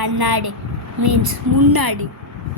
கண்ணாடி மீன்ஸ் முன்னாடி.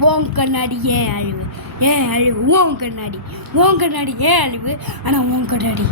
உன் கண்ணாடி ஏன் அழிவு, ஏன் அழிவு உன் கண்ணாடி, உன் கண்ணாடி ஏன் அழிவு. ஆனால் உன் கண்ணாடி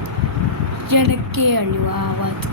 எனக்கே அழிவு ஆகாது.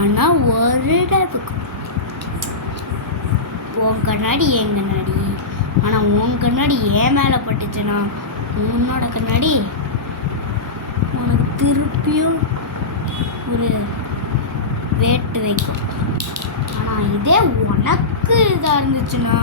ஆனால் ஒரு டைப்புக்கு உன் கண்ணாடி என் கண்ணாடி. ஆனால் உன் கண்ணாடி ஏன் மேலே பட்டுச்சுன்னா உன்னோட கண்ணாடி உனக்கு திருப்பியும் ஒரு வேட்டு வைக்கும். ஆனால் இதே உனக்கு இதாக இருந்துச்சுன்னா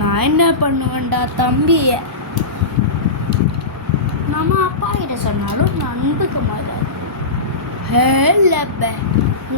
நான் என்ன பண்ணுவேன்டா தம்பியை நம்ம அப்பா கிட்ட சொன்னாலும் நம்பிக்க மாட்டார். ஹேலப்ப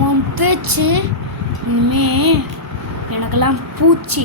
உன் பேச்சு இனிமே எனக்கெல்லாம் பூச்சி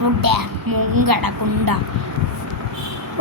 புட்டை முங்கட குண்டா.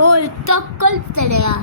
ஓய் தக்கல் தலையா,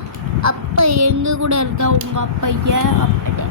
அப்பா எங்க கூட இருந்தா உங்கள் அப்பா ஏன் அப்பா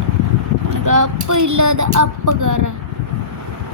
உனக்கு அப்பா இல்லாத அப்பக்கார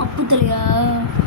அப்பு தலையா,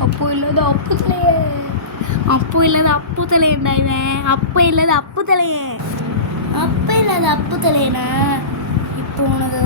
அப்போ இல்லாத அப்பு தலையே, அப்போ இல்லாத அப்பு தலையண்டா இவன். அப்போ இல்லாத அப்பு தலையே, அப்போ இல்லாத அப்பு தலையனா. இப்போ உனக்கு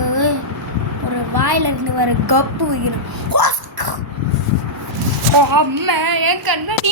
ஒரு வாயிலிருந்து வர கப்பு வைக்கணும். அம்மா என் கண்ணாடி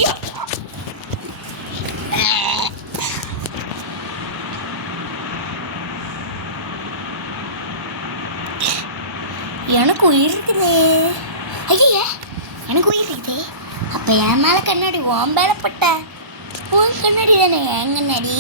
எனக்கு உயிர் இருக்குதே. ஐயா எனக்கு உயிர் இருக்குதே. அப்போ என் மேலே கண்ணாடி உன் மேலே பட்ட உன் கண்ணாடி தானே என் கண்ணாடி.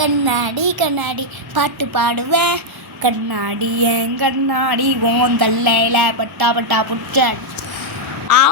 கண்ணாடி கண்ணாடி பாட்டு பாடுவேன். கண்ணாடி என் கண்ணாடி உன் தல்லையில் பட்டா பட்டா புட்ட ஆ